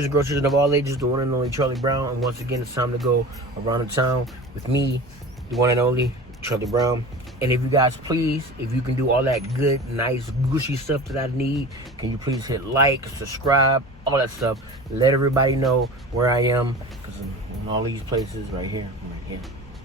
boys and girls, children of all ages, the one and only Charlie Brown. And once again, it's time to go around the town with me, the one and only Charlie Brown. And if you guys please, if you can do all that good, nice, gushy stuff that I need, can you please hit like, subscribe, all that stuff. Let everybody know where I am, because I'm in all these places right here,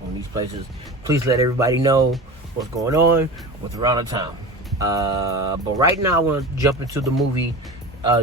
on these places. Please let everybody know what's going on with around the town. But right now, I want to jump into the movie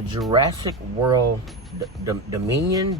Jurassic World Dominion,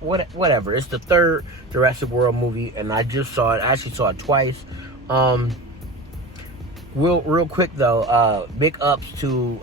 whatever. It's the third Jurassic World movie, and I just saw it. I actually saw it twice. Real quick though, big ups to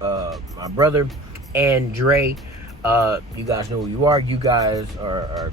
my brother and Dre. You guys know who you are. You guys are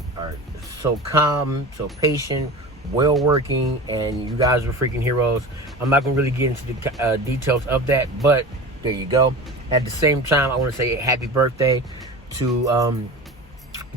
so calm, so patient, well working, and you guys are freaking heroes. I'm not gonna really get into the details of that, but there you go. At the same time, I want to say happy birthday to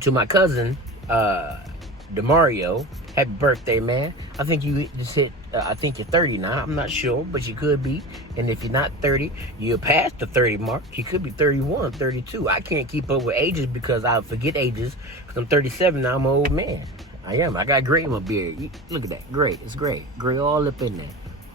my cousin DeMario. Happy birthday, man. I think you just hit, I think you're 30 now. I'm not sure, but you could be. And if you're not 30, you're past the 30 mark. You could be 31, 32. I can't keep up with ages because I forget ages. Because I'm 37 now. I'm an old man. I am. I got gray in my beard. Look at that. Gray. It's gray. Gray all up in there.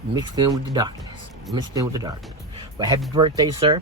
Mixed in with the darkness. But happy birthday, sir.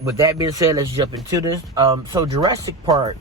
With that being said, let's jump into this. So Jurassic Park,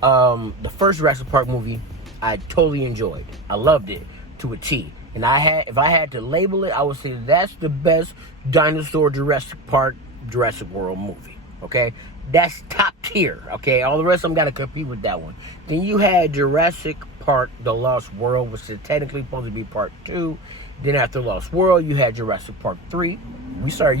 the first Jurassic Park movie, I totally enjoyed. I loved it to a T. And if I had to label it, I would say that's the best dinosaur Jurassic World movie. Okay? That's top tier. Okay? All the rest of them got to compete with that one. Then you had Jurassic Park The Lost World, which is technically supposed to be part 2. Then after Lost World, you had Jurassic Park 3. We started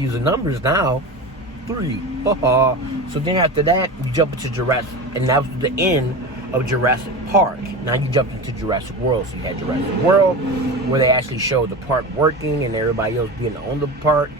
using numbers now. 3. So then after that, you jump into Jurassic, and that was the end of Jurassic Park. Now you jump into Jurassic World. So you had Jurassic World, where they actually showed the park working and everybody else being on the park,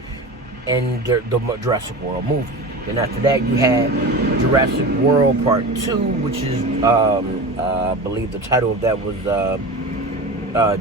and the Jurassic World movie. Then after that, you had Jurassic World Part 2, which is, I believe the title of that was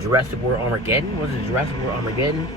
Jurassic World Armageddon. Was it Jurassic World Armageddon?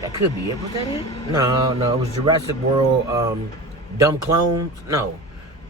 That could be it. Was that it? No, it was Jurassic World Dumb Clones. No,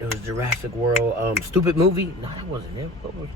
it was Jurassic World Stupid Movie. No, that wasn't it. What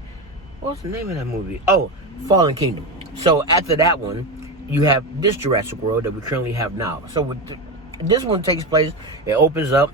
was the name of that movie? Oh, Fallen Kingdom. So after that one, you have this Jurassic World that we currently have now. So this one takes place, it opens up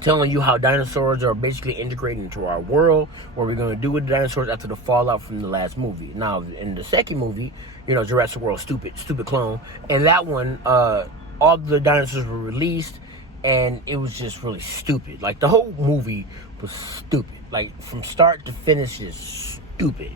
telling you how dinosaurs are basically integrated into our world, what we're going to do with the dinosaurs after the fallout from the last movie. Now, in the second movie, Jurassic World Stupid Clone, and that one, all the dinosaurs were released, and it was just really stupid. Like, the whole movie was stupid. Like, from start to finish, is stupid.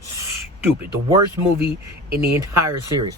Stupid. The worst movie in the entire series.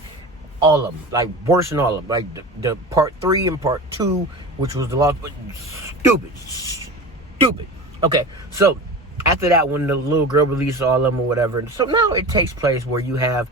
All of them, like worse than all of them, like the part 3 and part 2, which was the Lost, stupid. Okay, so after that, when the little girl released all of them or whatever, so now it takes place where you have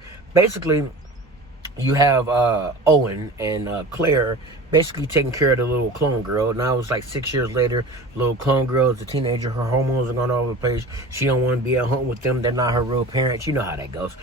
Owen and Claire basically taking care of the little clone girl. Now it's like 6 years later, little clone girl is a teenager, her hormones are going all over the place. She don't want to be at home with them. They're not her real parents. You know how that goes.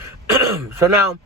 So now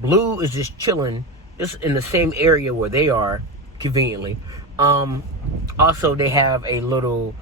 Blue is just chilling, just in the same area where they are, conveniently. Also, they have a little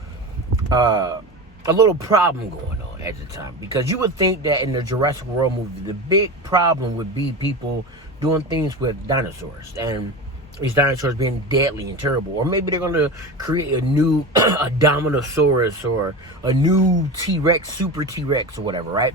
problem going on at the time, because you would think that in the Jurassic World movie, the big problem would be people doing things with dinosaurs, and these dinosaurs being deadly and terrible. Or maybe they're going to create a new Dominosaurus or a new T-Rex, Super T-Rex or whatever, right?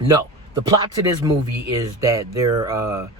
No. The plot to this movie is that they're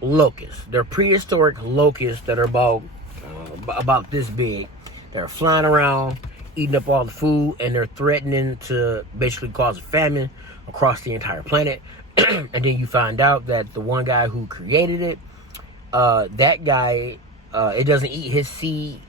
locusts. They're prehistoric locusts that are about this big. They're flying around, eating up all the food, and they're threatening to basically cause a famine across the entire planet. And then you find out that the one guy who created it, that guy, it doesn't eat his seed,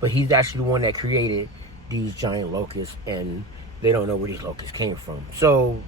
but he's actually the one that created these giant locusts, and they don't know where these locusts came from. So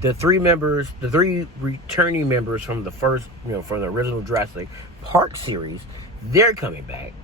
the three returning members from the first, from the original Jurassic Park series, they're coming back,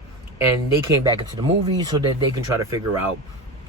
and they came back into the movie so that they can try to figure out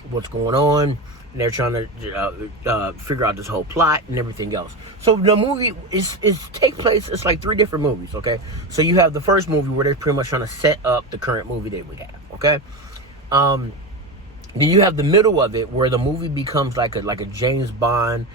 what's going on. and they're trying to figure out this whole plot and everything else. So the movie is take place. It's like 3 different movies. Okay, so you have the first movie where they're pretty much trying to set up the current movie that we have. Okay, then you have the middle of it where the movie becomes like a James Bond,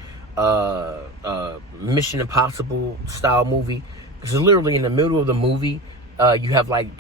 Mission Impossible style movie. Because literally in the middle of the movie, you have like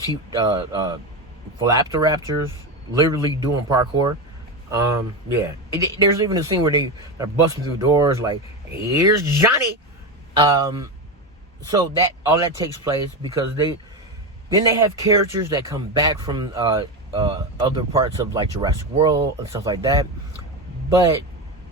Velociraptors literally doing parkour. There's even a scene where they're busting through doors like, here's Johnny. So that all that takes place because they have characters that come back from other parts of like Jurassic World and stuff like that. But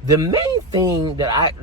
the main thing that I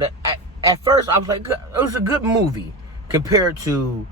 at first I was like, it was a good movie compared to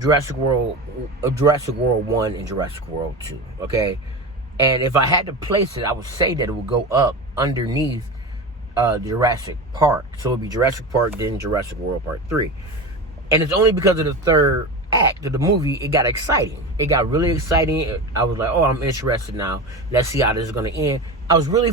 Jurassic World 1 and Jurassic World 2. Okay. And if I had to place it, I would say that it would go up underneath Jurassic Park. So it would be Jurassic Park, then Jurassic World Part 3. And it's only because of the third act of the movie, it got exciting. It got really exciting. I was like, oh, I'm interested now. Let's see how this is going to end. I was really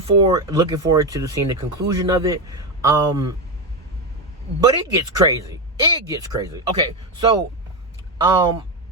looking forward to seeing the conclusion of it. But it gets crazy. It gets crazy. Okay, so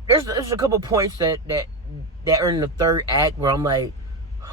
there's a couple points that are in the third act where I'm like,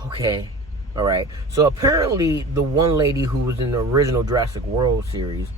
okay, all right. So apparently the one lady who was in the original Jurassic World series,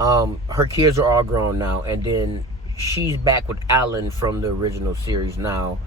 her kids are all grown now, and then she's back with Alan from the original series now.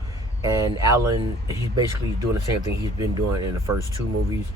And Alan, he's basically doing the same thing he's been doing in the first 2 movies.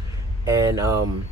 And I'm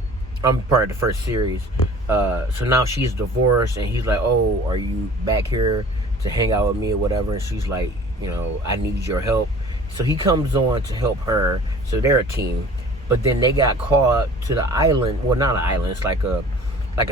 part of the first series. So now she's divorced, and he's like, oh, are you back here to hang out with me or whatever? And she's like, you know, I need your help. So he comes on to help her. So they're a team. But then they got called to the island. Well, not an island. It's like a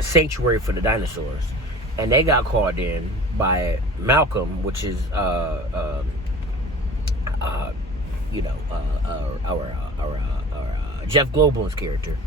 sanctuary for the dinosaurs. And they got called in by Malcolm, which is our Jeff Goldblum's character.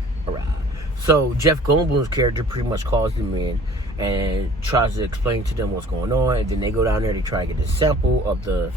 So Jeff Goldblum's character pretty much calls them in and tries to explain to them what's going on. And then they go down there to try to get a sample of the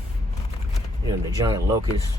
giant locusts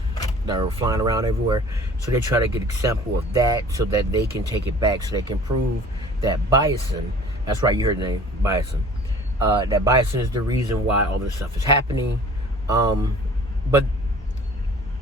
that are flying around everywhere. So they try to get a sample of that so that they can take it back, so they can prove that bison, that's right, you heard the name, bison, that bison is the reason why all this stuff is happening. But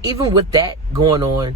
even with that going on,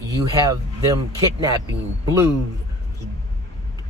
you have them kidnapping Blue's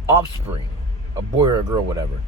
offspring, a boy or a girl, whatever.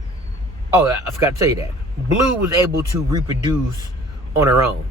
Oh, I forgot to tell you that. Blue was able to reproduce on her own.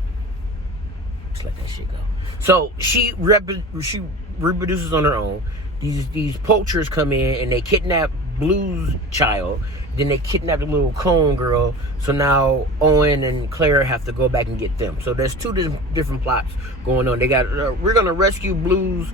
Just let that shit go. So she reproduces on her own. These poachers come in and they kidnap Blue's child. Then they kidnap the little clone girl. So now Owen and Claire have to go back and get them. So there's 2 different plots going on. They got we're gonna rescue Blue's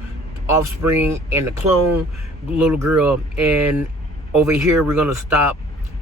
offspring and the clone little girl, and over here we're gonna stop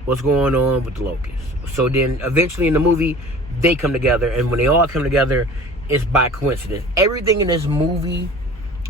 what's going on with the locusts. So then eventually in the movie they come together, and when they all come together, it's by coincidence. Everything in this movie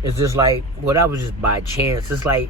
is just like, well, that was just by chance. It's like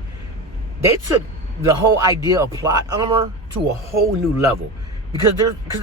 they took the whole idea of plot armor to a whole new level. Because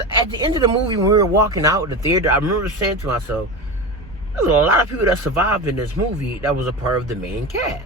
at the end of the movie, when we were walking out of the theater, I remember saying to myself, there's a lot of people that survived in this movie that was a part of the main cast.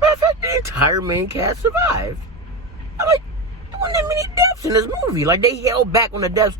Matter of fact, the entire main cast survived. I'm like, there wasn't that many deaths in this movie. Like, they held back on the deaths.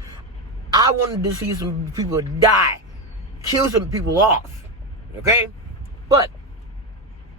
I wanted to see some people die, kill some people off, okay? But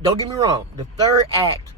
don't get me wrong, the third act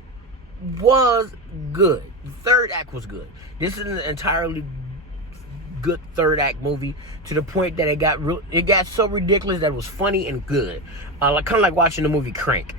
was good. The third act was good. This is an entirely good third act movie, to the point that it got so ridiculous that it was funny and good. Kind of like watching the movie Crank.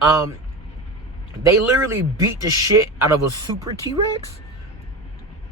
They literally beat the shit out of a super T-Rex.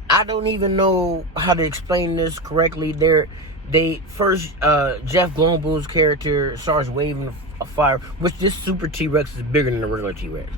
I don't even know how to explain this correctly. They first, Jeff Goldblum's character starts waving a fire, which this super T-Rex is bigger than the regular T-Rex.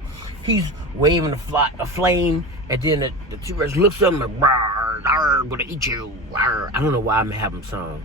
He's waving a flame, and then the T-Rex looks at him like, "Rawr, I'm gonna eat you." Rawr. I don't know why I'm having him sound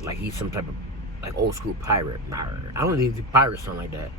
like he's some type of like old school pirate. Rawr. I don't think the pirates sound like that.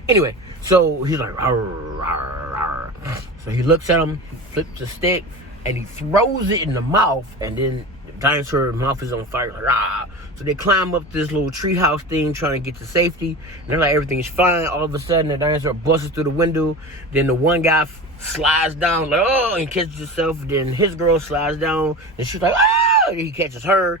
Anyway, so he's like, "Rawr, rawr, rawr." So he looks at him, flips the stick, and he throws it in the mouth, and then The dinosaur mouth is on fire. Like, ah. So they climb up this little treehouse thing trying to get to safety. And they're like, everything's fine. All of a sudden, the dinosaur busts through the window. Then the one guy slides down, like, oh, and catches himself. Then his girl slides down, and she's like, ah, and he catches her.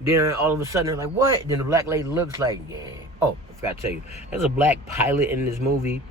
Then all of a sudden, they're like, what? Then the black lady looks like, yeah. Oh, I forgot to tell you. There's a black pilot in this movie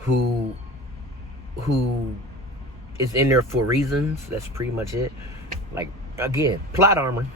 who is in there for reasons. That's pretty much it. Like, again, plot armor.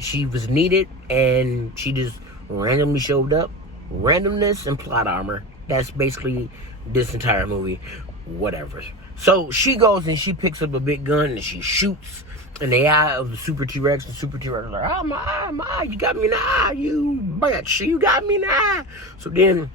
She was needed, and she just randomly showed up. Randomness and plot armor. That's basically this entire movie. Whatever. So she goes and she picks up a big gun and she shoots in the eye of the Super T-Rex. The Super T-Rex is like, oh, my eye, you got me in the eye, you bitch, you got me in the eye. So then,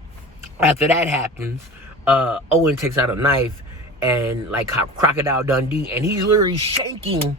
after that happens, Owen takes out a knife and, like, Crocodile Dundee, and he's literally shanking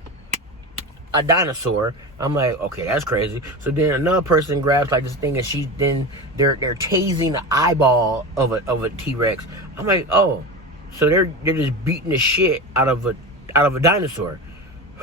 a dinosaur. I'm like, okay, that's crazy. So then another person grabs like this thing, and they're tasing the eyeball of a T-Rex. I'm like, oh, so they're just beating the shit out of a dinosaur.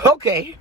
Okay,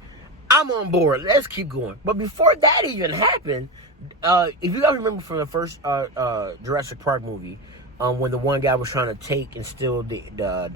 I'm on board. Let's keep going. But before that even happened, if you guys remember from the first Jurassic Park movie, when the one guy was trying to take and steal the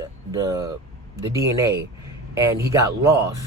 DNA, and he got lost,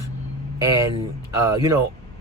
and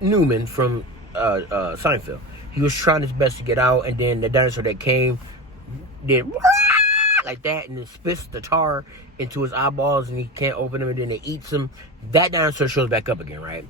Newman from Seinfeld, he was trying his best to get out, and then the dinosaur that came did like that, and then spits the tar into his eyeballs, and he can't open them, and then it eats him. That dinosaur shows back up again, right?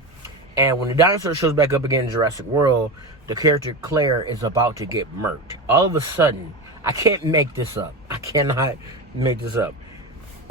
And when the dinosaur shows back up again in Jurassic World, the character Claire is about to get murked. All of a sudden, I can't make this up. I cannot make this up.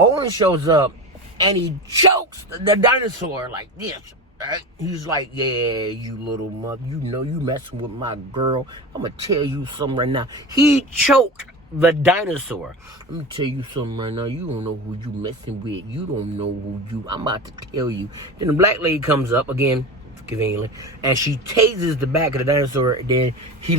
Owen shows up, and he chokes the dinosaur like this. Right? He's like, yeah, you little mother, you messing with my girl. I'm going to tell you something right now. He choked the dinosaur. Let me tell you something right now. You don't know who you messing with. You don't know who you... I'm about to tell you. Then the black lady comes up again, conveniently, and she tases the back of the dinosaur. And then he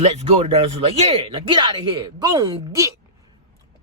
lets go of the dinosaur like, yeah, now get out of here. Go and get.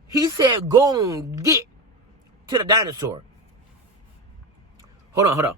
He said, go and get to the dinosaur. Hold on.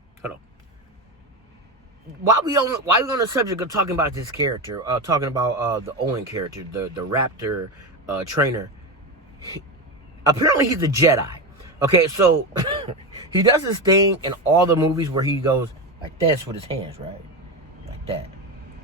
Why we on the subject of talking about this character, talking about the Owen character, the raptor trainer. Apparently he's a Jedi. Okay, so he does this thing in all the movies where he goes like this with his hands, right? Like that.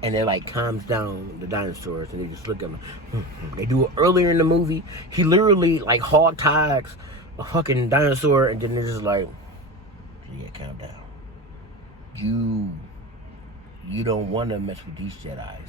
And it like calms down the dinosaurs, and they just look at him. They do it earlier in the movie. He literally like hog ties a fucking dinosaur, and then they're just like, yeah, calm down. You don't want to mess with these Jedis.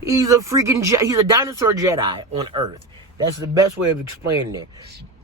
He's a dinosaur Jedi on Earth. That's the best way of explaining it.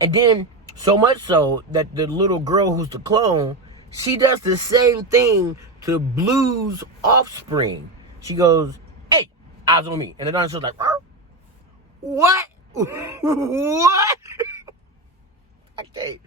And then, so much so that the little girl who's the clone, she does the same thing to Blue's offspring. She goes, hey, eyes on me. And the dinosaur's like, what? What? I can't.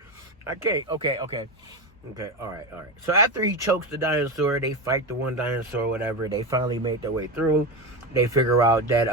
Okay, all right. So after he chokes the dinosaur, they fight the one dinosaur, whatever. They finally make their way through. They figure out that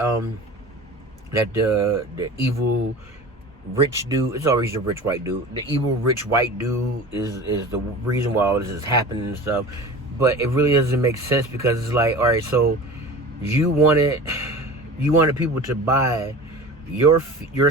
that the evil rich dude, it's always the rich white dude. The evil rich white dude is the reason why all this is happening and stuff. But it really doesn't make sense, because it's like, all right, so you wanted people to buy your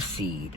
seed.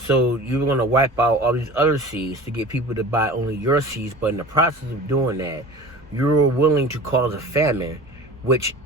So you're going to wipe out all these other seeds to get people to buy only your seeds. But in the process of doing that, you're willing to cause a famine, which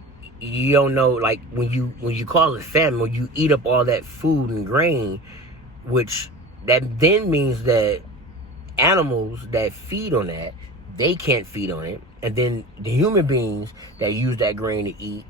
you don't know, like when you cause a famine, when you eat up all that food and grain, which that then means that animals that feed on that, they can't feed on it. And then the human beings that use that grain to eat,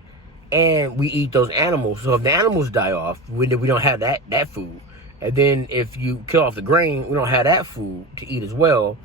and we eat those animals. So if the animals die off, we don't have that food. And then if you kill off the grain, we don't have that food to eat as well.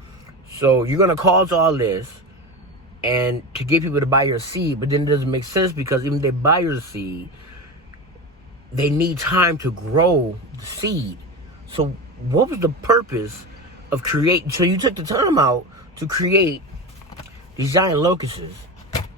So you're going to cause all this and to get people to buy your seed. But then it doesn't make sense, because even if they buy your seed, they need time to grow the seed. So what was the purpose of creating? So you took the time out to create these giant locusts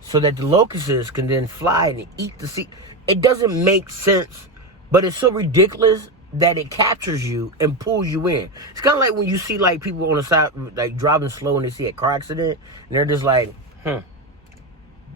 so that the locusts can then fly and eat the seed. It doesn't make sense, but it's so ridiculous that it captures you and pulls you in. It's kind of like when you see like people on the side like driving slow and they see a car accident and they're just like,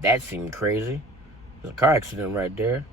That seemed crazy. There's a car accident right there.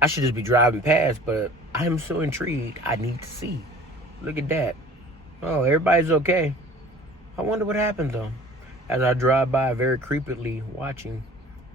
I should just be driving past, but I am so intrigued. I need to see. Look at that. Oh, everybody's okay. I wonder what happened, though. As I drive by very creepily, watching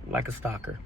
like a stalker.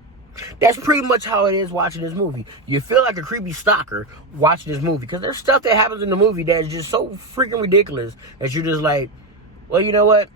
That's pretty much how it is watching this movie. You feel like a creepy stalker watching this movie. Because there's stuff that happens in the movie that is just so freaking ridiculous that you're just like, well, you know what?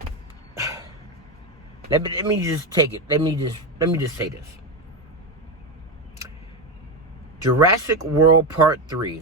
Let me just take it. Let me just say this. Jurassic World Part 3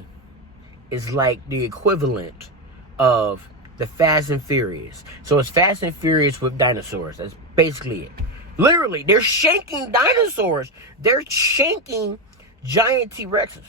is like the equivalent of the Fast and Furious. So it's Fast and Furious with dinosaurs. That's basically it. Literally, they're shanking dinosaurs. They're shanking giant T-Rexes.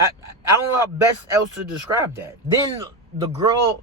I don't know how best else to describe that. Then the girl...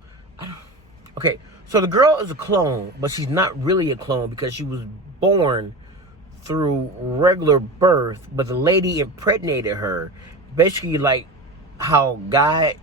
Okay, so the girl is a clone, but she's not really a clone because she was born through regular birth, but the lady impregnated her. Basically like how God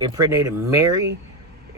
impregnated Mary.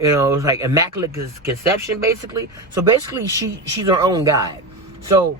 You know, it was like immaculate conception, basically. So basically, she's her own God. So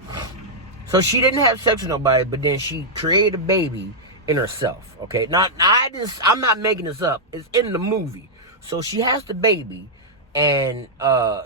she didn't have sex with nobody, but then she created a baby in herself. Okay, I'm not making this up. It's in the movie. So she has the baby, and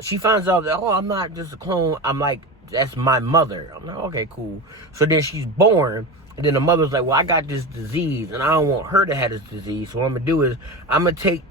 she finds out that, oh, I'm not just a clone. I'm like, that's my mother. I'm like, okay, cool. So then she's born, and then the mother's like, well, I got this disease, and I don't want her to have this disease. So what I'm gonna do is I'm gonna take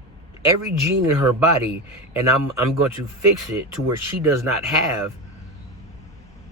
every gene in her body, and I'm going to fix it to where she does not have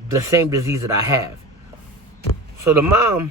the same disease that I have. So the mom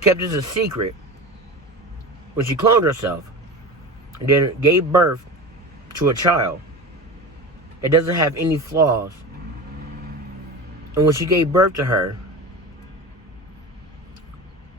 kept this a secret when she cloned herself, and then gave birth to a child that doesn't have any flaws. And when she gave birth to her,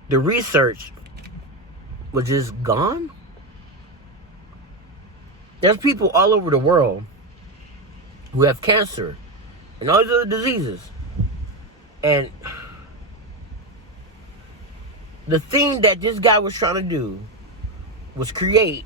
the research was just gone. There's people all over the world who have cancer and all these other diseases. And the thing that this guy was trying to do was create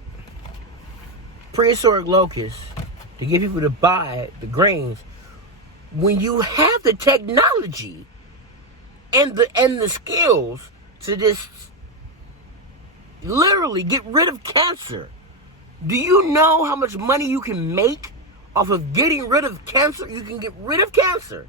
prehistoric locusts to get people to buy the grains when you have the technology and the skills to just literally get rid of cancer. Do you know how much money you can make off of getting rid of cancer? You can get rid of cancer.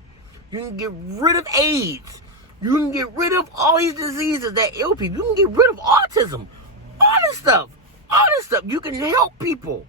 You can get rid of AIDS. You can get rid of all these diseases that ill people. You can get rid of autism. All this stuff. All this stuff. You can help people.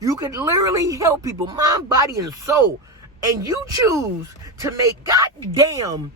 You can literally help people. Mind, body, and soul. And you choose to make goddamn...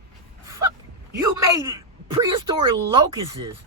You made prehistoric locusts.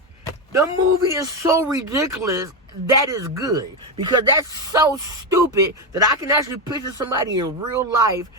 The movie is so ridiculous. That is good, because that's so stupid that I can actually picture somebody in real life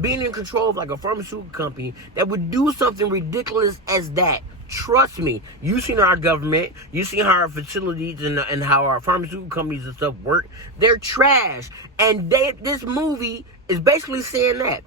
being in control of like a pharmaceutical company that would do something ridiculous as that. Trust me, you've seen our government, you've seen how our facilities and how our pharmaceutical companies and stuff work. They're trash, and this movie is basically saying that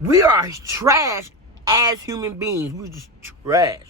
we are trash as human beings. We're just trash.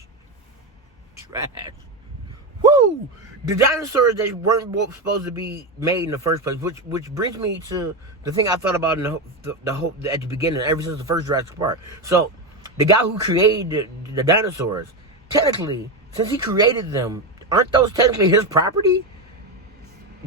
Woo! The dinosaurs that weren't supposed to be made in the first place, which brings me to the thing I thought about in the whole at the beginning, ever since the first Jurassic Park. So, the guy who created the dinosaurs, technically, since he created them, aren't those technically his property?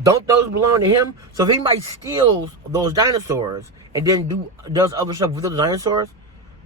Don't those belong to him? So if anybody steals those dinosaurs and then does other stuff with those dinosaurs,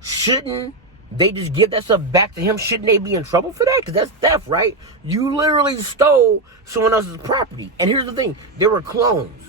shouldn't they just give that stuff back to him? Shouldn't they be in trouble for that? Because that's theft, right? You literally stole someone else's property. And here's the thing. There were clones.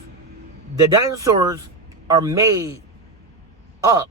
The dinosaurs are made up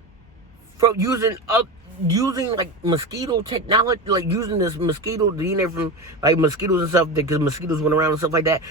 from using like mosquito technology, like using this mosquito DNA from like mosquitoes and stuff, because mosquitoes went around and stuff like that.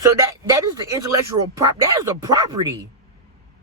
So that is the intellectual property. That is the property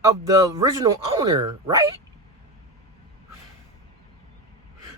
of the original owner, right?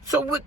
So what?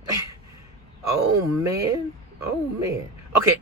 Oh man. Okay,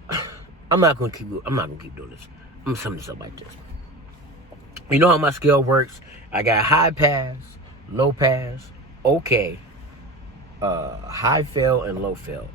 I'm not gonna keep doing this. I'm gonna sum this up like this. You know how my scale works? I got high pass, low pass, okay, high fail, and low fail.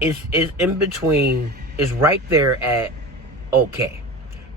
It's in between. It's right there at okay,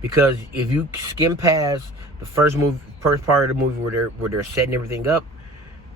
because if you skim past The first part of the movie where they're setting everything up,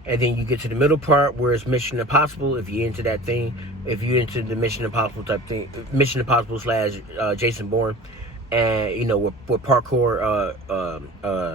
and then you get to the middle part where it's Mission Impossible. If you're into that thing, if you're into the Mission Impossible type thing, Mission Impossible / Jason Bourne, and you know with parkour,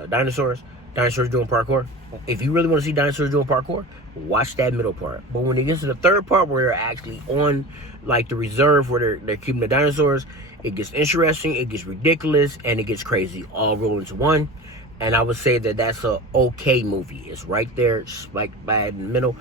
dinosaurs doing parkour. If you really want to see dinosaurs doing parkour, watch that middle part. But when it gets to the third part where they're actually on like the reserve where they're keeping the dinosaurs, it gets interesting, it gets ridiculous, and it gets crazy all rolled into one. And I would say that that's a okay movie. It's right there, like by in the middle.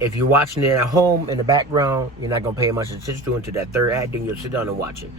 If you're watching it at home in the background, you're not gonna pay much attention to it until that third act. Then you'll sit down and watch it.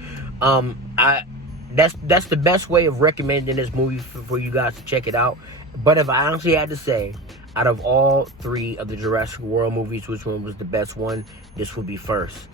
That's the best way of recommending this movie for you guys to check it out. But if I honestly had to say, out of all 3 of the Jurassic World movies, which one was the best one, this would be first.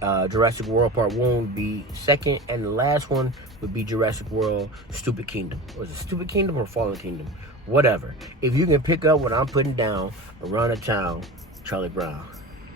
Jurassic World Part 1 would be second, and the last one would be Jurassic World Stupid Kingdom. Was it Stupid Kingdom or Fallen Kingdom? Whatever. If you can pick up what I'm putting down, Around the Town, Charlie Brown.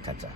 Ta-ta.